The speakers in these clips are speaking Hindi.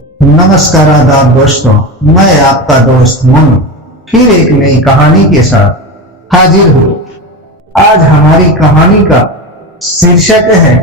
नमस्कार आदाब दोस्तों, मैं आपका दोस्त मोनू फिर एक नई कहानी के साथ हाजिर हूँ। आज हमारी कहानी का शीर्षक है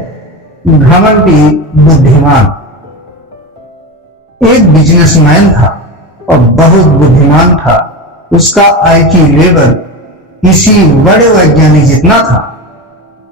घमंडी बुद्धिमान। एक बिजनेसमैन था और बहुत बुद्धिमान था। उसका आईक्यू लेवल किसी बड़े वैज्ञानिक जितना था,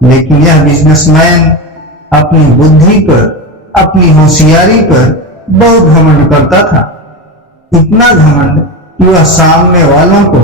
लेकिन यह बिजनेसमैन अपनी बुद्धि पर, अपनी होशियारी पर बहुत घमंड करता था। इतना घमंड कि वह सामने वालों को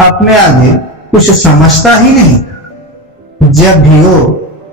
अपने आगे कुछ समझता ही नहीं था। जब भी वो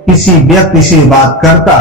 किसी व्यक्ति से बात करता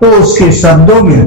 तो उसके शब्दों में,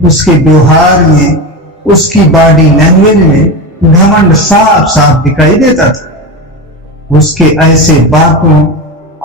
उसके व्यवहार में, उसकी बॉडी लैंग्वेज में घमंड साफ साफ दिखाई देता था। उसके ऐसे बातों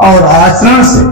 और आचरण से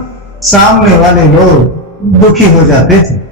सामने वाले लोग दुखी हो जाते थे,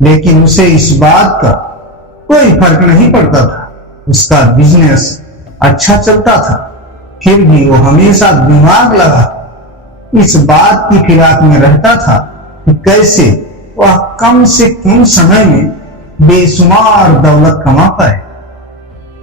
लेकिन उसे इस बात का कोई फर्क नहीं पड़ता था। उसका बिजनेस अच्छा चलता था, फिर भी वो हमेशा दिमाग लगा इस बात की फिराक में रहता था कि कैसे वह कम से कम समय में बेशुमार दौलत कमा पाए।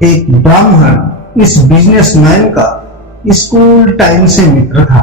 एक ब्राह्मण इस बिजनेसमैन का स्कूल टाइम से मित्र था।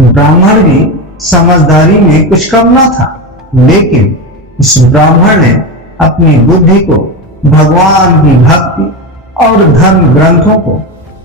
ब्राह्मण भी समझदारी में कुछ कम न था, लेकिन इस ब्राह्मण ने अपनी बुद्धि को भगवान की भक्ति और धर्म ग्रंथों को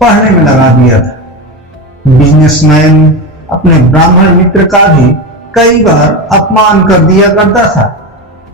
पढ़ने में लगा दिया था। बिजनेसमैन अपने ब्राह्मण मित्र का भी कई बार अपमान कर दिया करता था,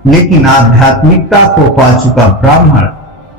लेकिन आध्यात्मिकता को पा चुका ब्राह्मण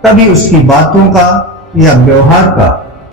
कभी उसकी बातों का या व्यवहार का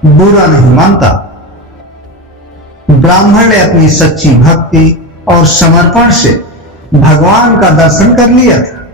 बुरा नहीं मानता। ब्राह्मण ने अपनी सच्ची भक्ति और समर्पण से भगवान का दर्शन कर लिया था,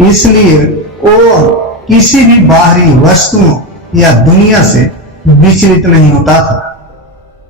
इसलिए वो किसी भी बाहरी वस्तुओं या दुनिया से विचलित नहीं होता था।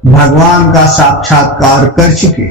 भगवान का साक्षात्कार कर चुके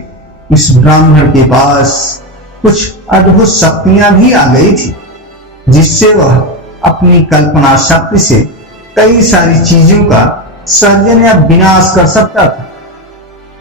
इस ब्राह्मण के पास कुछ अद्भुत शक्तियां भी आ गई थी, जिससे वह अपनी कल्पना शक्ति से कई सारी चीजों का सर्जन या विनाश कर सकता था।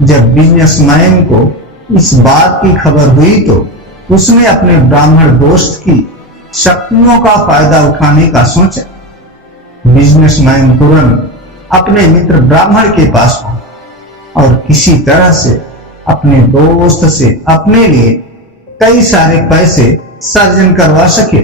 जब बिजनेसमैन को इस बात की खबर हुई तो उसने अपने ब्राह्मण दोस्त की शक्तियों का फायदा उठाने का सोचा। बिजनेसमैन तुरंत अपने मित्र ब्राह्मण के पास पहुंचा और किसी तरह से अपने दोस्त से अपने लिए कई सारे पैसे सर्जन करवा सके,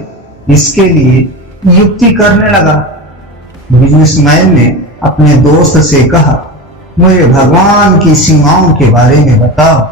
इसके लिए युक्ति करने लगा। बिजनेसमैन ने अपने दोस्त से कहा, मुझे भगवान की सीमाओं के बारे में बताओ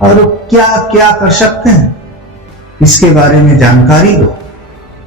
और क्या क्या कर सकते हैं, इसके बारे में जानकारी दो।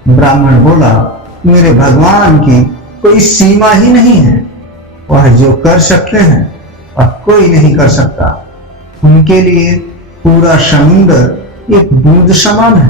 ब्राह्मण बोला, मेरे भगवान की कोई सीमा ही नहीं है। वह जो कर सकते हैं वह कोई नहीं कर सकता। उनके लिए पूरा समुद्र एक बूंद समान है,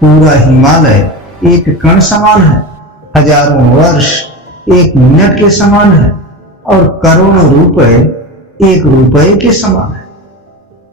पूरा हिमालय एक कण समान है, हजारों वर्ष एक मिनट के समान है और करोड़ों रुपए एक रुपए के समान है।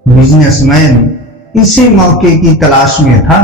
बिजनेसमैन इसी मौके की तलाश में था।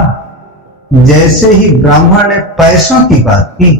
जैसे ही ब्राह्मण ने पैसों की बात की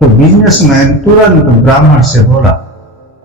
तो बिजनेसमैन तुरंत ब्राह्मण से बोला,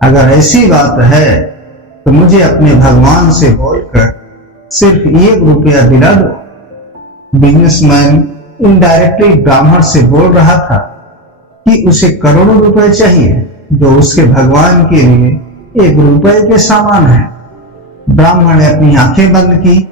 अगर ऐसी बात है तो मुझे अपने भगवान से बोलकर सिर्फ 1 रुपया दिला दो। बिजनेसमैन इनडायरेक्टली ब्राह्मण से बोल रहा था कि उसे करोड़ों रुपए चाहिए, जो उसके भगवान के लिए 1 रुपए के समान है। ब्राह्मण ने अपनी आंखें बंद की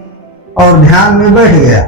और ध्यान में बैठ गया।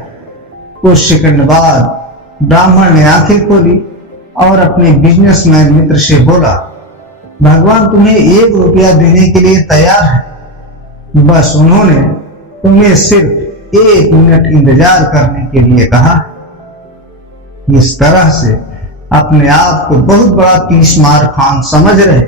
कुछ सेकंड बाद ब्राह्मण ने आंखें खोली और अपने बिजनेसमैन मित्र से बोला, भगवान तुम्हें 1 रुपया देने के लिए तैयार है, बस उन्होंने तुम्हें सिर्फ 1 मिनट इंतजार करने के लिए कहा। इस तरह से अपने आप को बहुत बड़ा तीसमार खान समझ रहे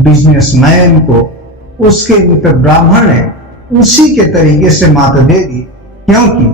बिजनेसमैन को उसके मित्र ब्राह्मण ने उसी के तरीके से मात दे दी, क्योंकि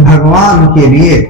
भगवान के लिए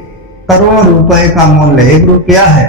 करोड़ों रुपए का मूल्य 1 रुपया है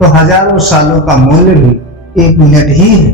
तो हजारों सालों का मूल्य भी 1 मिनट ही है।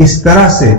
इस तरह से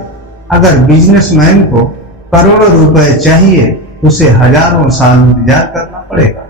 अगर बिजनेसमैन को करोड़ों रुपए चाहिए तो उसे हजारों साल इंतजार करना पड़ेगा।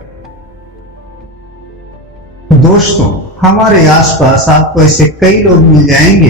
दोस्तों, हमारे आसपास आपको ऐसे कई लोग मिल जाएंगे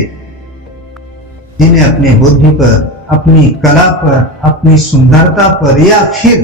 जिन्हें अपनी बुद्धि पर, अपनी कला पर, अपनी सुंदरता पर या फिर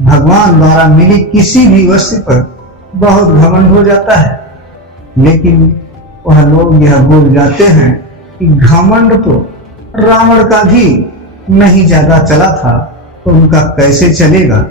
भगवान द्वारा मिली किसी भी वस्तु पर बहुत घमंड हो जाता है, लेकिन वह लोग यह भूल जाते हैं कि घमंड तो रावण का भी नहीं ज्यादा चला था, तो उनका कैसे चलेगा।